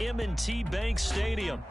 M&T Bank Stadium.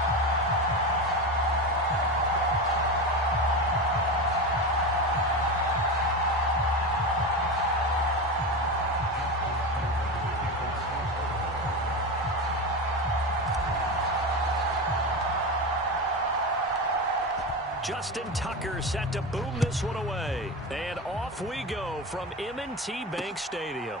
Justin Tucker set to boom this one away. And off we go from M&T Bank Stadium.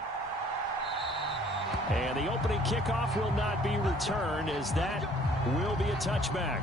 And the opening kickoff will not be returned, as that will be a touchback.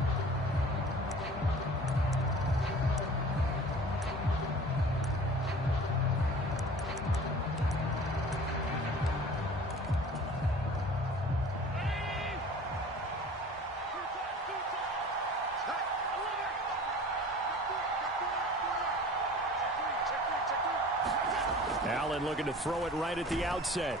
Allen looking to throw it right at the outset.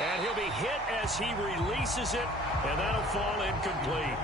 And he'll be hit as he releases it, and that'll fall incomplete.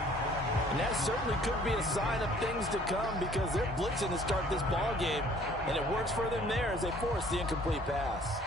And that certainly could be a sign of things to come, because they're blitzing to start this ball game, and it works for them there as they force the incomplete pass.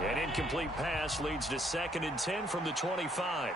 An incomplete pass leads to 2nd and 10 from the 25.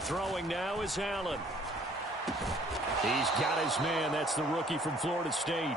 Throwing now is Allen. He's got his man. That's the rookie from Florida State.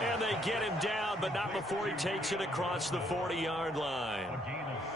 And they get him down, but not before he takes it across the 40-yard line.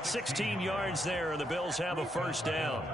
16 yards there, and the Bills have a first down.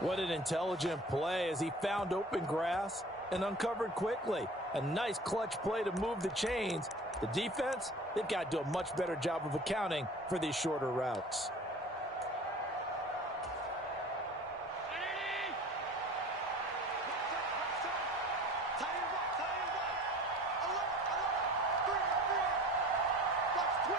What an intelligent play as he found open grass and uncovered quickly. A nice clutch play to move the chains. The defense, they've got to do a much better job of accounting for these shorter routes.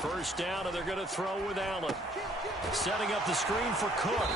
First down, and they're going to throw with Allen. Setting up the screen for Cook.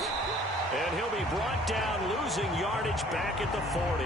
And he'll be brought down, losing yardage back at the 40.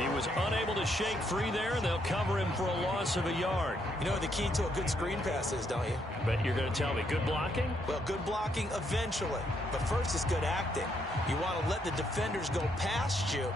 He was unable to shake free there, and they'll cover him for a loss of a yard. You know what the key to a good screen pass is, don't you? But you're going to tell me, good blocking? Well, good blocking eventually. But first, it's good acting. You want to let the defenders go past you,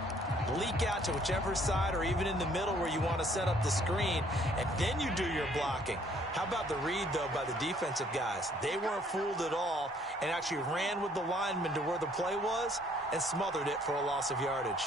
leak out to whichever side or even in the middle where you want to set up the screen, and then you do your blocking. How about the read, though, by the defensive guys? They weren't fooled at all and actually ran with the lineman to where the play was and smothered it for a loss of yardage.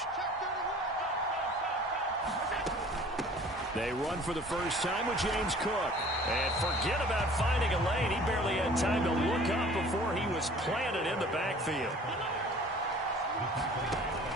They run for the first time with James Cook. And forget about finding a lane. He barely had time to look up before he was planted in the backfield.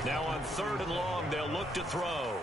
Now on 3rd and long, they'll look to throw.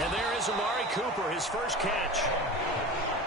And there is Amari Cooper, his first catch.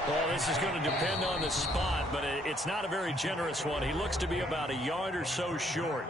Well, this is going to depend on the spot, but it's not a very generous one. He looks to be about a yard or so short.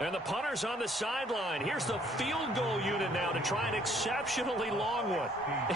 And the punter's on the sideline. Here's the field goal unit now to try an exceptionally long one.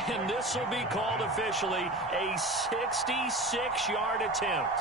And this will be called officially a 66-yard attempt.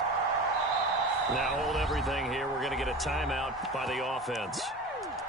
Now hold everything here. We're going to get a timeout by the offense.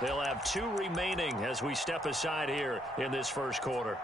They'll have 2 remaining as we step aside here in this first quarter.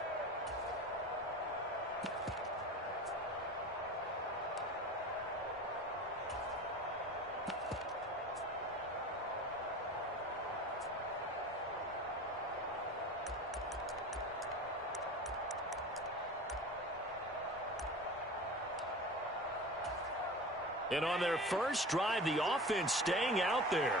And on their first drive, the offense staying out there.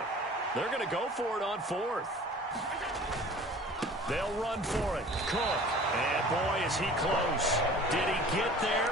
They're going to go for it on fourth. They'll run for it. Cook. And boy, is he close. Did he get there?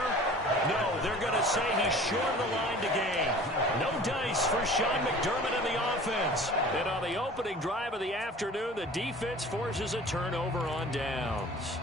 No, they're going to say he's short of the line to gain. No dice for Sean McDermott in the offense. And on the opening drive of the afternoon, the defense forces a turnover on downs.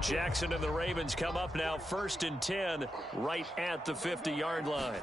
Jackson and the Ravens come up now 1st and 10 right at the 50-yard line.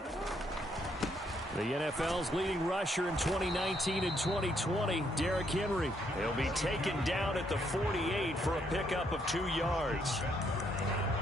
The NFL's leading rusher in 2019 and 2020, Derrick Henry. He'll be taken down at the 48 for a pickup of 2 yards.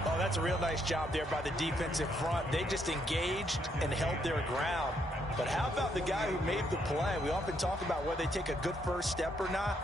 Oh, that's a real nice job there by the defensive front. They just engaged and held their ground. But how about the guy who made the play? We often talk about whether they take a good first step or not.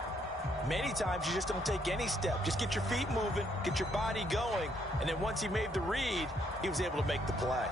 Many times you just don't take any step. Just get your feet moving, get your body going, and then once he made the read, he was able to make the play.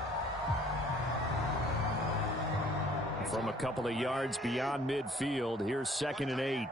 From a couple of yards beyond midfield, here's 2nd and 8.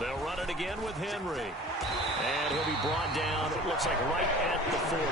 They'll run it again with Henry. And he'll be brought down, it looks like right at the 40.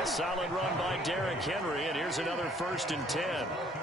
A solid run by Derrick Henry, and here's another 1st and 10.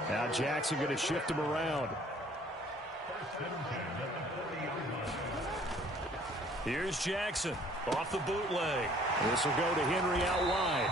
Now Jackson going to shift him around. Here's Jackson off the bootleg. This will go to Henry out wide.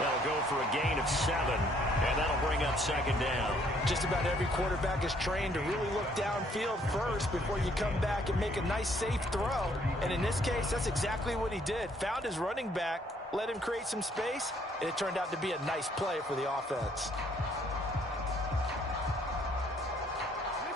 That'll go for a gain of 7, and that'll bring up 2nd down. Just about every quarterback is trained to really look downfield first before you come back and make a nice, safe throw. And in this case, that's exactly what he did. Found his running back, let him create some space, and it turned out to be a nice play for the offense.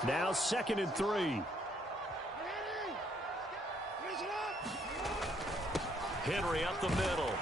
Now 2nd and 3. Henry up the middle.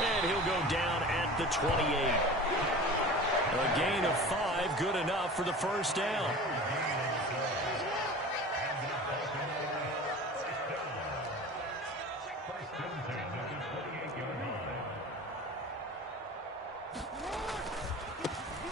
And he'll go down at the 28. A gain of 5, good enough for the 1st down.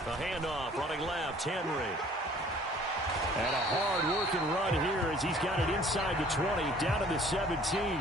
A handoff, running left, Henry. And a hard-working run here as he's got it inside the 20, down to the 17.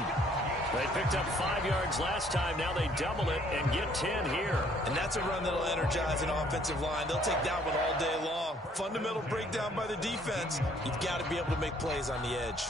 They picked up 5 yards last time. Now they double it and get 10 here. And that's a run that'll energize an offensive line. They'll take that one all day long. Fundamental breakdown by the defense. You've got to be able to make plays on the edge.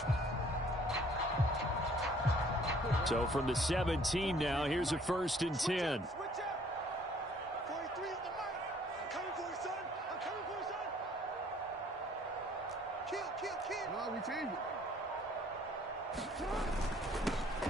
So from the 17 now, here's a 1st and 10.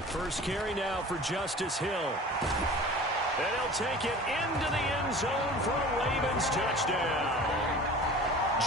First carry now for Justice Hill. And he'll take it into the end zone for a Ravens touchdown.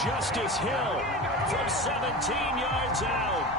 Justice Hill from 17 yards out.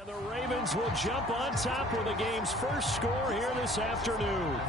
And the Ravens will jump on top with the game's first score here this afternoon.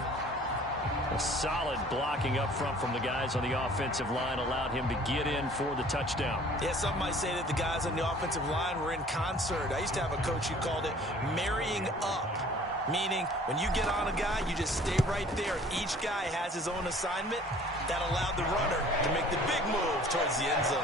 A solid blocking up front from the guys on the offensive line allowed him to get in for the touchdown. Yeah, some might say that the guys on the offensive line were in concert. I used to have a coach who called it marrying up, meaning when you get on a guy, you just stay right there. Each guy has his own assignment. That allowed the runner to make the big move towards the end zone.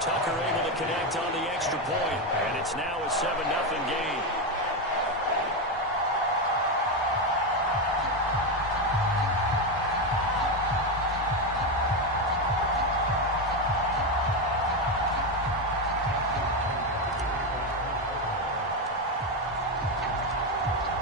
Tucker able to connect on the extra point, and it's now a 7-0 game.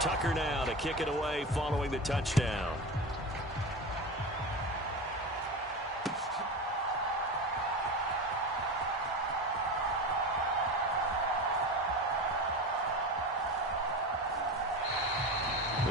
Tucker. Tucker now to kick it away following the touchdown.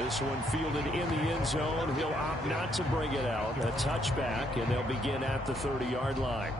This one fielded in the end zone. He'll opt not to bring it out. A touchback, and they'll begin at the 30-yard line.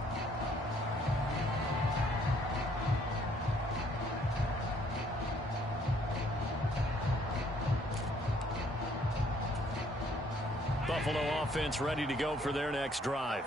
Buffalo offense ready to go for their next drive.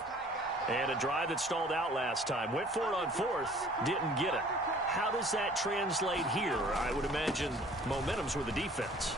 And a drive that stalled out last time. Went for it on fourth, didn't get it. How does that translate here? I would imagine momentum's with the defense.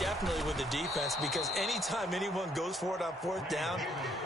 Definitely with the defense, because anytime anyone goes for it on fourth down,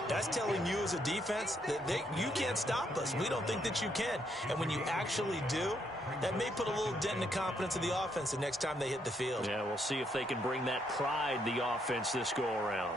that's telling you as a defense that you can't stop us. We don't think that you can. And when you actually do, that may put a little dent in the confidence of the offense the next time they hit the field. Yeah, we'll see if they can bring that pride, the offense, this go-around.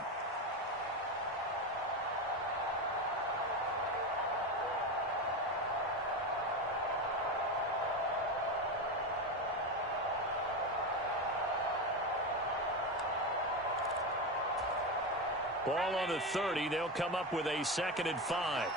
Ball on the 30. They'll come up with a 2nd and 5.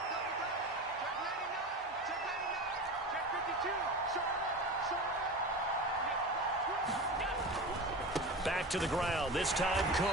Back to the ground. This time Cook.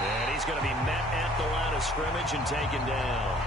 And he's going to be met at the line of scrimmage and taken down.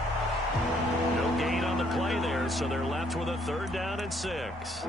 No gain on the play there, so they're left with a 3rd down and 6.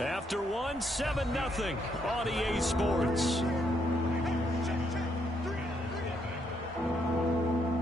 After one, 7-0 on EA Sports.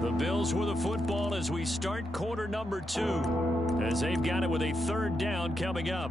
The Bills with the football as we start quarter number 2, as they've got it with a 3rd down coming up.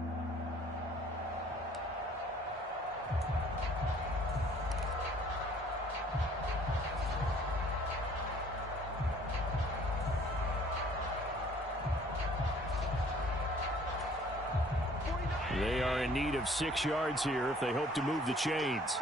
They are in need of 6 yards here if they hope to move the chains.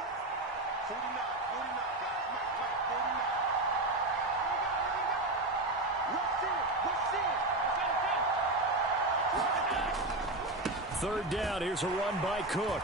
Third down, here's a run by Cook.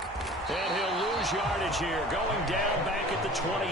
And he'll lose yardage here, going down back at the 28.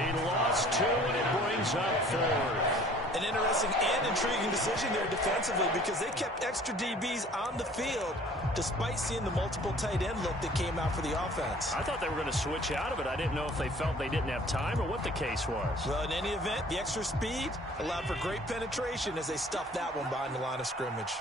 He lost 2, and it brings up 4th. An interesting and intriguing decision there defensively, because they kept extra DBs on the field despite seeing the multiple tight end look that came out for the offense. I thought they were going to switch out of it. I didn't know if they felt they didn't have time or what the case was. Well, in any event, the extra speed allowed for great penetration as they stuffed that one behind the line of scrimmage.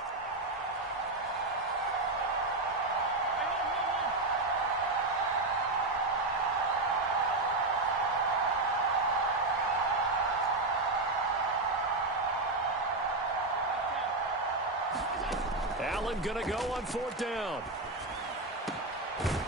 Allen going to go on 4th down.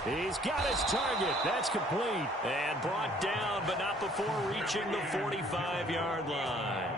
He's got his target. That's complete. And brought down, but not before reaching the 45-yard line.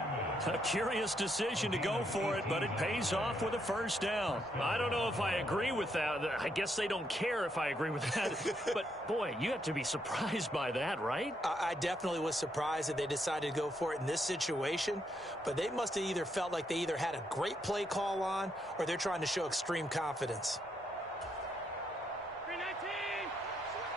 A curious decision to go for it, but it pays off with a 1st down. I don't know if I agree with that. I guess they don't care if I agree with that. But, boy, you have to be surprised by that, right? I definitely was surprised that they decided to go for it in this situation. But they must have either felt like they either had a great play call on or they're trying to show extreme confidence.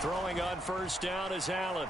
Throwing on 1st down is Allen.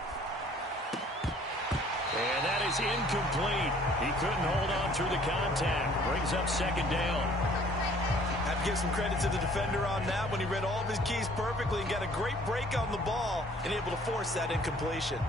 And that is incomplete. He couldn't hold on through the contact. Brings up 2nd down. I have to give some credit to the defender on that when he read all of his keys perfectly and got a great break on the ball and able to force that incompletion.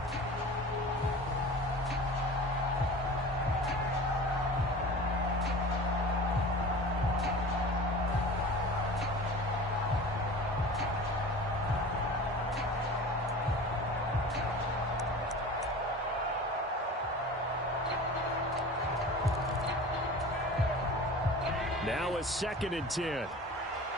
Now a 2nd and 10.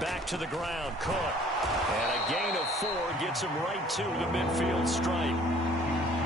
Back to the ground, Cook. And a gain of 4 gets him right to the midfield stripe.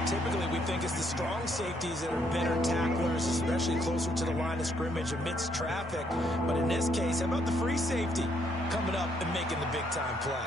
Typically, we think it's the strong safeties that are better tacklers, especially closer to the line of scrimmage amidst traffic. But in this case, how about the free safety coming up and making the big-time play?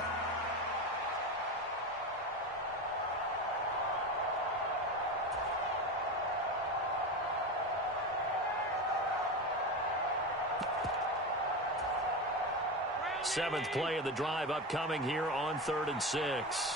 Seventh play of the drive upcoming here on 3rd and 6.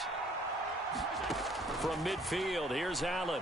From midfield, here's Allen.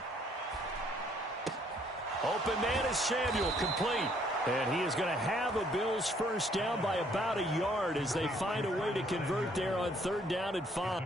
Open man is Samuel, complete. And he is going to have a Bills first down by about a yard as they find a way to convert there on 3rd down and 5.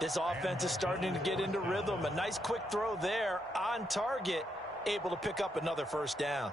This offense is starting to get into rhythm. A nice quick throw there on target, able to pick up another first down.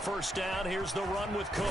First down, here's the run with Cook.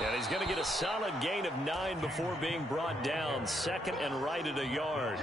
And he's going to get a solid gain of 9 before being brought down. Second and right at a yard.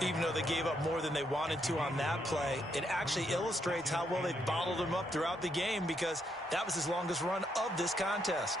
Even though they gave up more than they wanted to on that play, it actually illustrates how well they bottled him up throughout the game, because that was his longest run of this contest.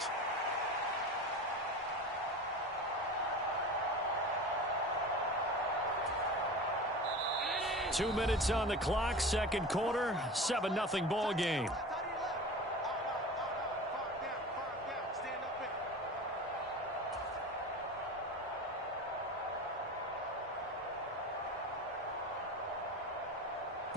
Two minutes on the clock, second quarter, 7-0 ball game.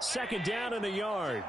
Second down and a yard.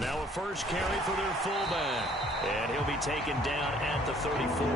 Now a first carry for their fullback. And he'll be taken down at the 34.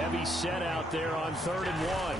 Heavy set out there on 3rd and 1.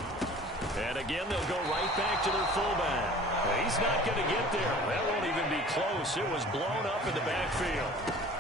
And again, they'll go right back to their fullback. He's not going to get there. That won't even be close. It was blown up in the backfield.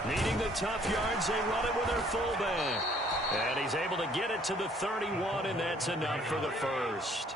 Needing the tough yards, they run it with their fullback. And he's able to get it to the 31, and that's enough for the first.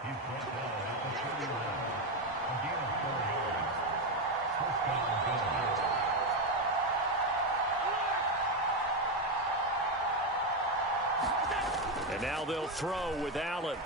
And now they'll throw with Allen.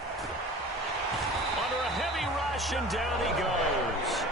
Under a heavy rush, and down he goes.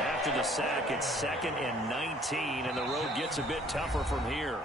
After the sack, it's 2nd and 19, and the road gets a bit tougher from here.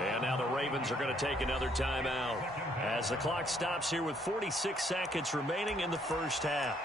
And now the Ravens are going to take another timeout as the clock stops here with 46 seconds remaining in the first half.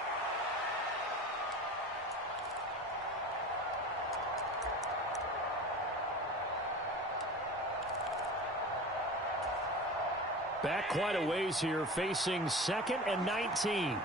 Back quite a ways here, facing 2nd and 19.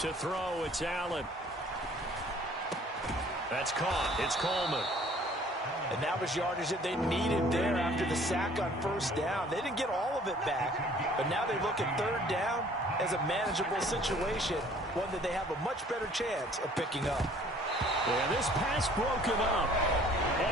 To throw, it's Allen. That's caught. It's Coleman. And that was yardage that they needed there after the sack on first down. They didn't get all of it back, but now they look at 3rd down as a manageable situation, one that they have a much better chance of picking up. Yeah, this pass broken up.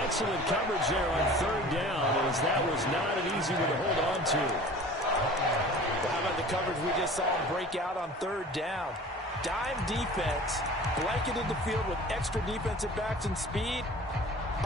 Excellent coverage there on 3rd down, as that was not an easy one to hold on to. Well, how about the coverage we just saw him break out on 3rd down? Dime defense, blanketed the field with extra defensive backs and speed,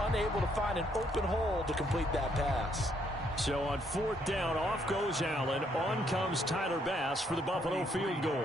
unable to find an open hole to complete that pass. So on 4th down, off goes Allen. On comes Tyler Bass for the Buffalo field goal.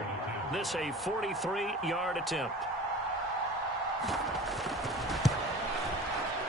This a 43-yard attempt.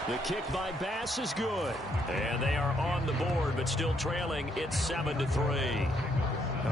The kick by Bass is good. And they are on the board, but still trailing. It's 7-3.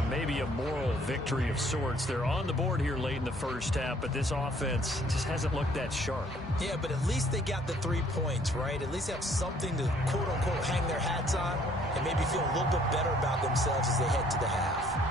Maybe a moral victory of sorts. They're on the board here late in the first half, but this offense just hasn't looked that sharp. Yeah, but at least they got the 3 points, right? At least they have something to, quote-unquote, hang their hats on and maybe feel a little bit better about themselves as they head to the half.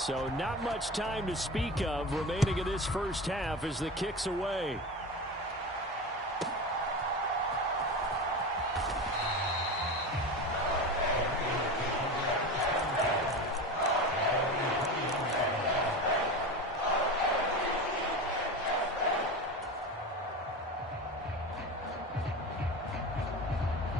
So not much time to speak of remaining in this first half as the kick's away.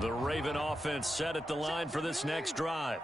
The Raven offense set at the line for this next drive.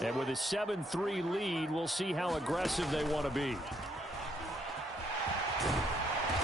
And with a 7-3 lead, we'll see how aggressive they want to be.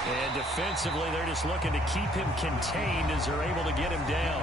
And defensively, they're just looking to keep him contained as they're able to get him down.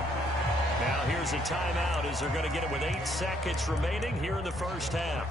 Now here's a timeout as they're going to get it with 8 seconds remaining here in the first half.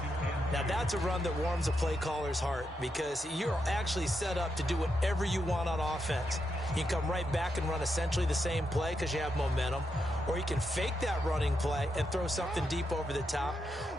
Now that's a run that warms a play caller's heart because you're actually set up to do whatever you want on offense. You can come right back and run essentially the same play because you have momentum, or you can fake that running play and throw something deep over the top,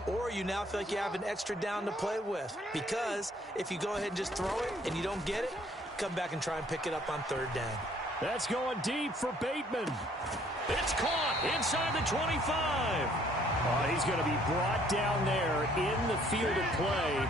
or you now feel like you have an extra down to play with because if you go ahead and just throw it and you don't get it, come back and try and pick it up on 3rd down. That's going deep for Bateman. It's caught inside the 25. He's going to be brought down there in the field of play,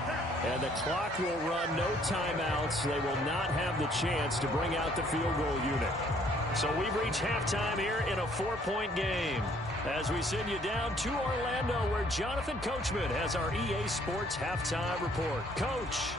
and the clock will run. No timeouts. They will not have the chance to bring out the field goal unit. So we've reached halftime here in a 4-point game as we send you down to Orlando where Jonathan Coachman has our EA Sports halftime report. Coach.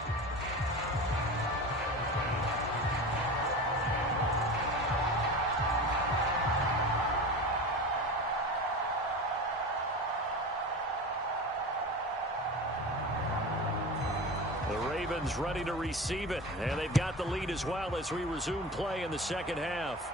Ready to receive it, and they've got the lead as well as we resume play in the second half.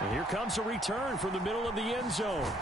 And here comes a return from the middle of the end zone.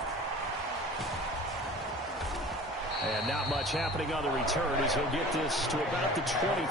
And not much happening on the return as he'll get this to about the 23.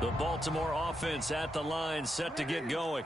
The Baltimore offense at the line set to get going.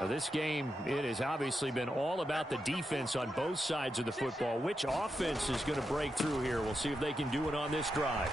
Now, this game, it has obviously been all about the defense on both sides of the football. Which offense is going to break through here? We'll see if they can do it on this drive.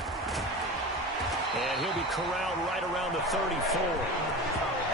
And he'll be corralled right around the 34.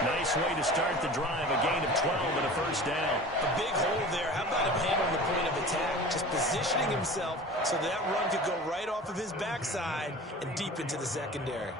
Nice way to start the drive, a gain of 12 and a first down. A big hole there. How about him handling the point of attack? Just positioning himself so that run could go right off of his backside and deep into the secondary.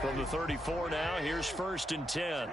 From the 34 now, here's 1st and 10.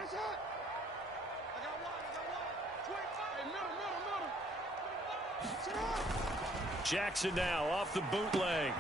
Jackson now off the bootleg.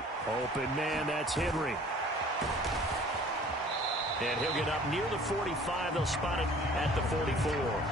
Open man, that's Henry. And he'll get up near the 45. They'll spot it at the 44.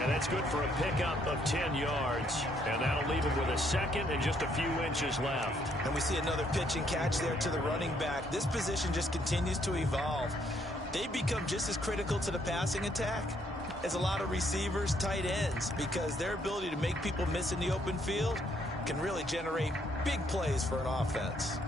And that's good for a pickup of 10 yards. And that'll leave him with a second and just a few inches left. And we see another pitch and catch there to the running back. This position just continues to evolve. They become just as critical to the passing attack as a lot of receivers, tight ends, because their ability to make people miss in the open field can really generate big plays for an offense.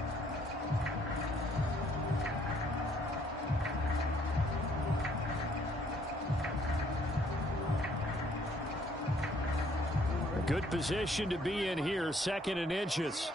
Good position to be in here, 2nd and inches.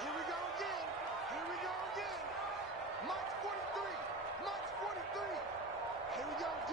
Here we go again. Here we go again. March 43. March 43. Here we go, D.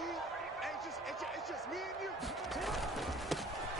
It's just me and you.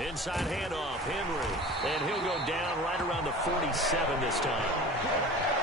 Inside handoff, Henry. And he'll go down right around the 47 this time.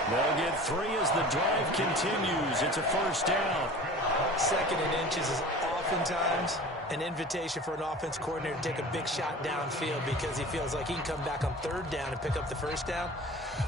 They'll get 3 as the drive continues. It's a first down. 2nd and inches is oftentimes an invitation for an offense coordinator to take a big shot downfield because he feels like he can come back on 3rd down and pick up the first down.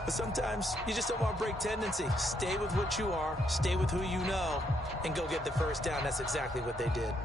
But sometimes you just don't want to break tendency. Stay with what you are, stay with who you know, and go get the first down. That's exactly what they did.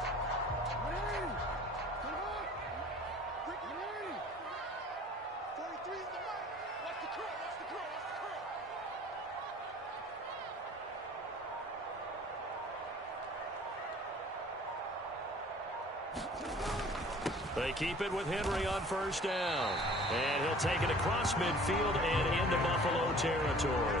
They keep it with Henry on first down. And he'll take it across midfield and into Buffalo territory.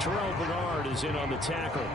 Terrell Bernard is in on the tackle.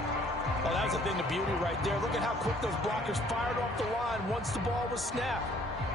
Oh, that was a thing of beauty right there. Look at how quick those blockers fired off the line once the ball was snapped.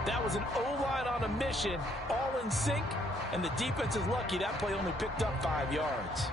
That was an O-line on a mission, all in sync, and the defense is lucky that play only picked up 5 yards.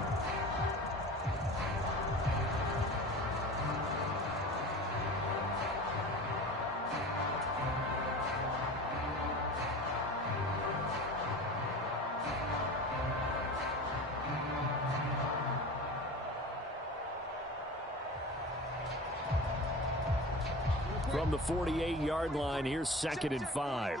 From the 48-yard line, here's 2nd and 5.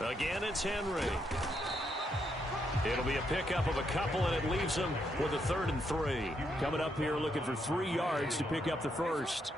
Again, it's Henry. It'll be a pickup of a couple, and it leaves them with a 3rd and 3. Coming up here looking for 3 yards to pick up the first.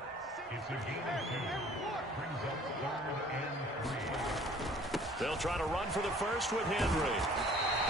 They'll try to run for the first with Henry.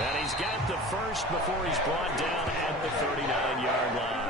And he's got the first before he's brought down at the 39-yard line.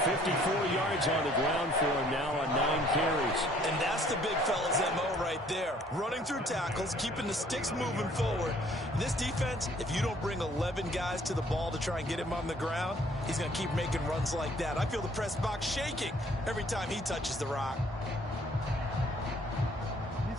54 yards on the ground for him now on 9 carries. And that's the big fella's MO right there. Running through tackles, keeping the sticks moving forward. This defense, if you don't bring 11 guys to the ball to try and get him on the ground, he's going to keep making runs like that. I feel the press box shaking every time he touches the rock.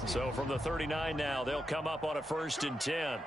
So from the 39 now, they'll come up on a 1st and 10.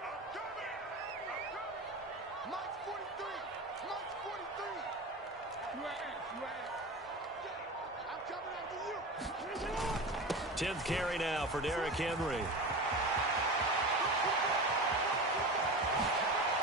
Tenth carry now for Derrick Henry.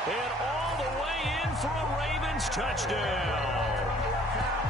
And all the way in for a Ravens touchdown.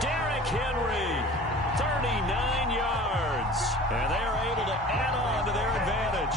Derrick Henry, 39 yards. And they are able to add on to their advantage.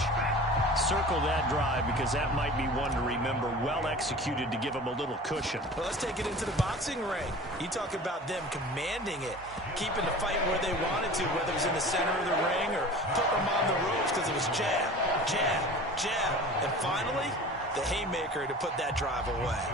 Circle that drive because that might be one to remember. Well executed to give them a little cushion. Well, let's take it into the boxing ring. You talk about them commanding it, keeping the fight where they wanted to, whether it was in the center of the ring or putting them on the ropes because it was jab, jab, jab. And finally, the haymaker to put that drive away.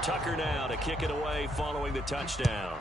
Tucker now to kick it away following the touchdown.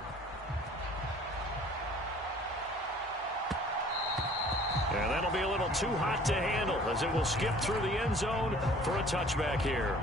And that'll be a little too hot to handle as it will skip through the end zone for a touchback here.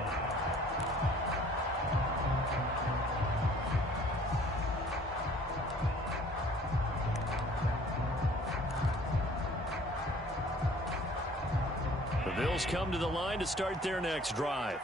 The Bills come to the line to start their next drive.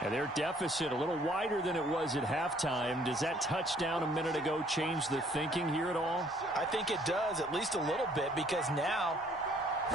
And their deficit a little wider than it was at halftime. Does that touchdown a minute ago change the thinking here at all? I think it does, at least a little bit, because now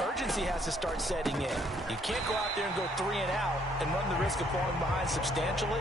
urgency has to start setting in. You can't go out there and go 3 and out and run the risk of falling behind substantially,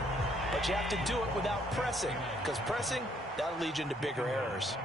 but you have to do it without pressing, because pressing, that'll lead you into bigger errors.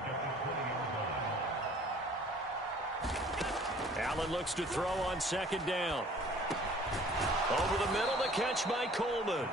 Allen looks to throw on 2nd down. Over the middle, the catch by Coleman.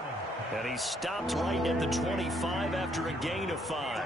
And he stopped right at the 25 after a gain of 5.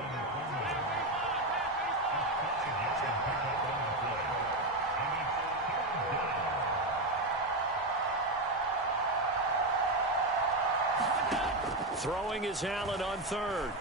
Throwing is Allen on 3rd.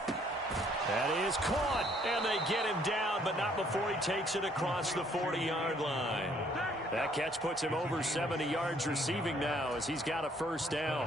That is caught, and they get him down, but not before he takes it across the 40-yard line. That catch puts him over 70 yards receiving now as he's got a 1st down.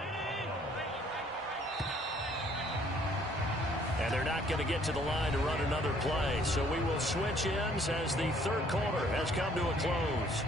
And they're not going to get to the line to run another play, so we will switch ends as the 3rd quarter has come to a close.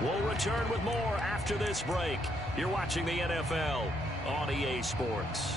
We'll return with more after this break. You're watching the NFL on EA Sports.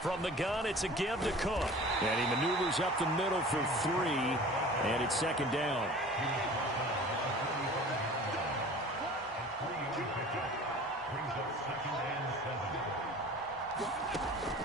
From the gun, it's a give to Cook. And he maneuvers up the middle for 3, and it's 2nd down.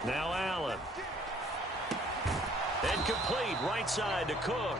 Now Allen. And complete right side to Cook.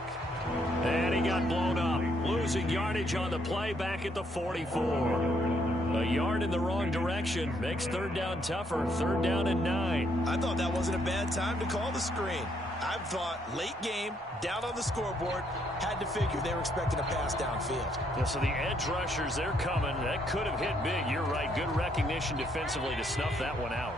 And he got blown up. Losing yardage on the play back at the 44. A yard in the wrong direction makes 3rd down tougher. 3rd down and 9. I thought that wasn't a bad time to call the screen. I've thought late game, down on the scoreboard, had to figure they were expecting a pass downfield. Yeah, so the edge rushers, they're coming. That could have hit big. You're right. Good recognition defensively to snuff that one out.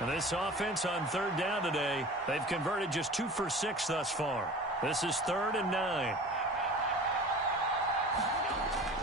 And this offense on third down today, they've converted just 2 for 6 thus far. This is 3rd and 9.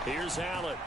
Here's Allen.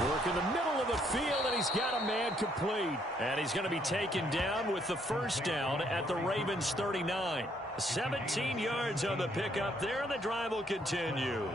Work in the middle of the field, and he's got a man complete. And he's going to be taken down with the first down at the Ravens' 39. 17 yards on the pickup there, and the drive will continue.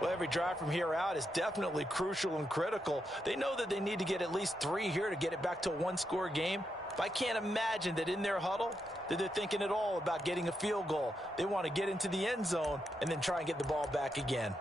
Well, every drive from here out is definitely crucial and critical. They know that they need to get at least 3 here to get it back to a one-score game. But I can't imagine that in their huddle that they're thinking at all about getting a field goal. They want to get into the end zone and then try and get the ball back again.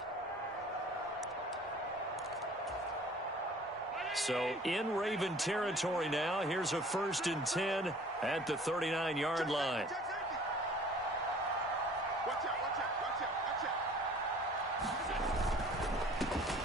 So in Raven territory now, here's a 1st and 10 at the 39-yard line.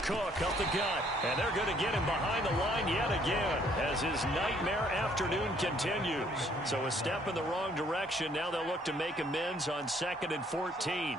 Cook up the gut, and they're going to get him behind the line yet again as his nightmare afternoon continues. So a step in the wrong direction. Now they'll look to make amends on 2nd and 14.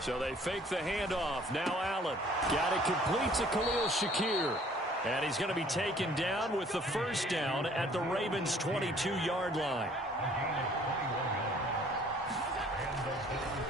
So they fake the handoff. Now Allen. Got it complete to Khalil Shakir. And he's going to be taken down with the first down at the Ravens' 22-yard line.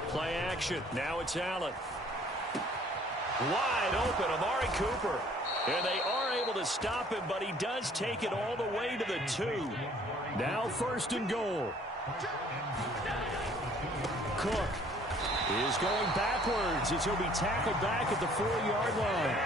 Play action. Now it's Allen. Wide open, Amari Cooper. And they are able to stop him, but he does take it all the way to the 2. Now 1st and goal. Cook is going backwards as he'll be tackled back at the 4-yard line.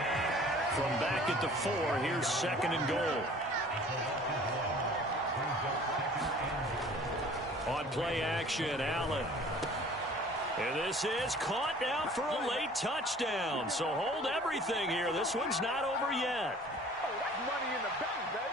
From back at the 4, here's 2nd and goal. On play action, Allen. And this is caught down for a late touchdown. So hold everything here. This one's not over yet. Oh, that's money in the bank, baby.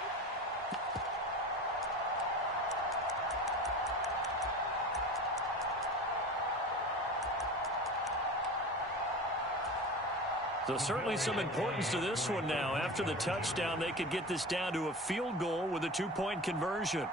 So certainly some importance to this one now. After the touchdown, they could get this down to a field goal with a 2-point conversion.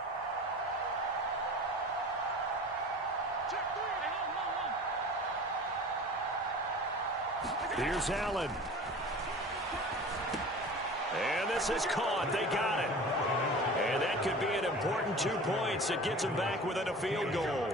Here's Allen. And this is caught. They got it. And that could be an important 2 points. It gets them back within a field goal.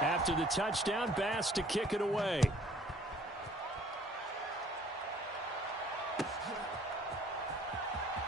After the touchdown, Bass to kick it away.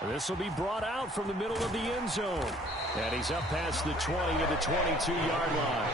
This will be brought out from the middle of the end zone. And he's up past the 20 to the 22-yard line.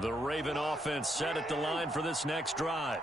The Raven offense set at the line for this next drive.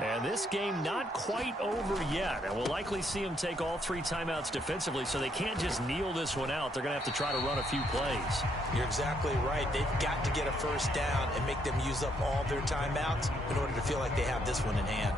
And this game not quite over yet. And we'll likely see them take all 3 timeouts defensively, so they can't just kneel this one out. They're going to have to try to run a few plays. You're exactly right. They've got to get a first down and make them use up all their timeouts in order to feel like they have this one in hand.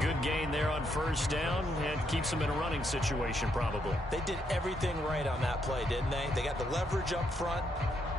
Good gain there on first down and keeps them in a running situation probably. They did everything right on that play, didn't they? They got the leverage up front,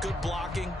good blocking,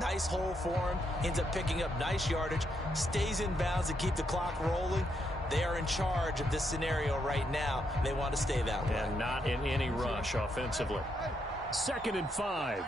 nice hole for him, ends up picking up nice yardage, stays in bounds to keep the clock rolling. They are in charge of this scenario right now. They want to stay that way. And not in any rush offensively. 2nd and 5.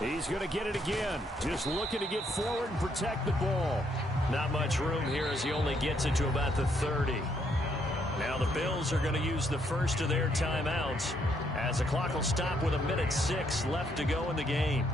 He's going to get it again. Just looking to get forward and protect the ball. Not much room here as he only gets it to about the 30. Now the Bills are going to use the first of their timeouts as the clock will stop with 1:06 left to go in the game.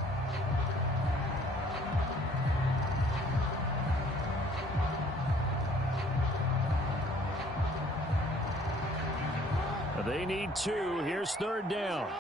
They need 2. Here's 3rd down.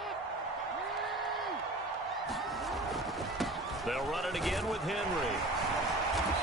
They'll run it again with Henry.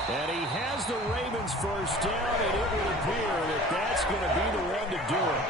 And he has the Ravens first down, and it would appear that that's going to be the one to do it.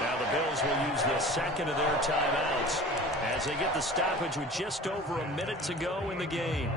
Now the Bills will use the second of their timeouts as they get the stoppage with just over a minute to go in the game.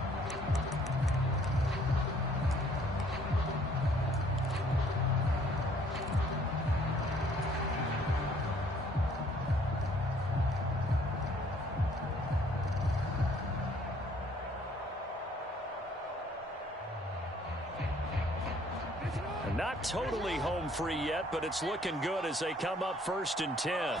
Not totally home free yet, but it's looking good as they come up 1st and 10.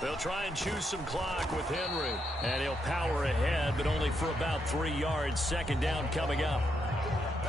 They'll try and choose some clock with Henry. And he'll power ahead, but only for about 3 yards. 2nd down coming up.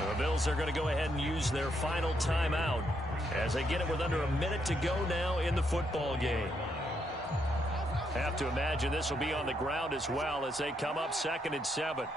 The Bills are going to go ahead and use their final timeout as they get it with under a minute to go now in the football game. Have to imagine this will be on the ground as well as they come up 2nd and 7.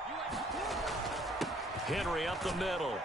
Henry up the middle.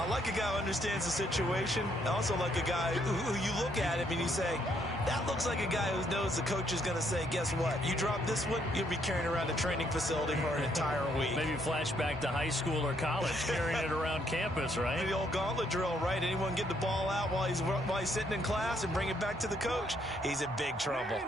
I like a guy who understands the situation. I also like a guy who you look at him and you say, that looks like a guy who knows the coach is going to say, guess what? You drop this one, you'll be carrying around a training facility for an entire week. Maybe flashback to high school or college, carrying it around campus, right? The old gauntlet drill, right? Anyone get the ball out while he's sitting in class and bring it back to the coach? He's in big trouble.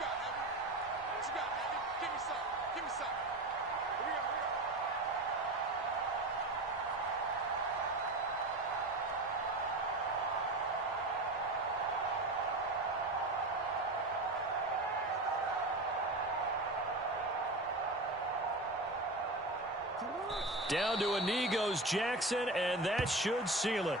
Down to a knee goes Jackson, and that should seal it.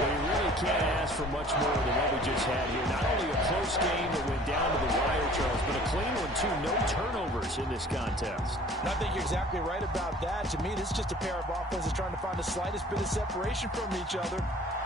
Well, you really can't ask for much more than what we just had here. Not only a close game that went down to the wire, Charles, but a clean one, too. No turnovers in this contest. I think you're exactly right about that. To me, this is just a pair of offenses trying to find the slightest bit of separation from each other.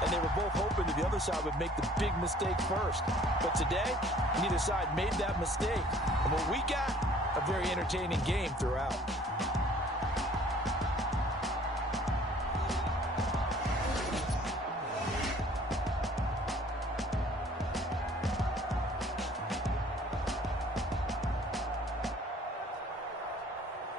And they were both hoping that the other side would make the big mistake first. But today, neither side made that mistake. And what we got, a very entertaining game throughout.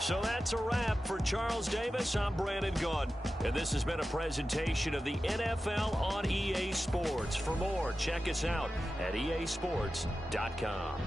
So that's a wrap for Charles Davis. I'm Brandon Gunn. And this has been a presentation of the NFL on EA Sports. For more, check us out at easports.com.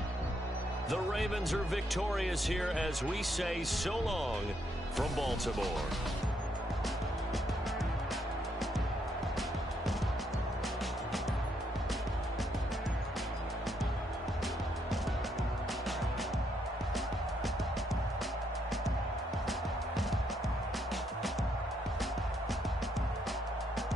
The Ravens are victorious here as we say so long from Baltimore.